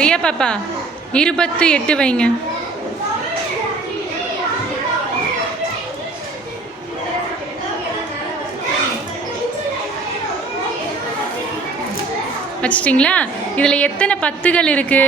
ரியா பாப்பா 28 வைங்க. வச்சிட்டிங்களா? இதில் எத்தனை பத்துகள் இருக்கு?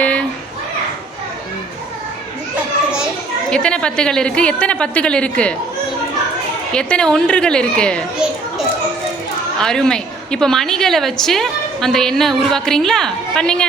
எத்தனை பத்துகள் இருக்கு? எத்தனை பத்துகள் இருக்கு? எத்தனை ஒன்றுகள் இருக்கு? அருமை. இப்போ மணிகளை வச்சு அந்த எண்ணை உருவாக்குறீங்களா? பண்ணுங்க.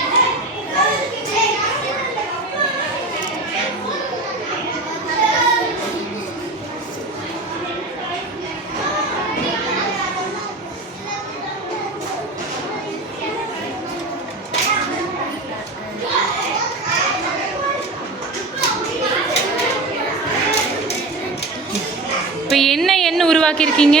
இப்போ என்ன எண்ணெய் உருவாக்கியிருக்கீங்க?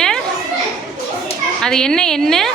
அது என்ன எண்ணெய்?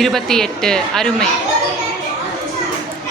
28. அருமை.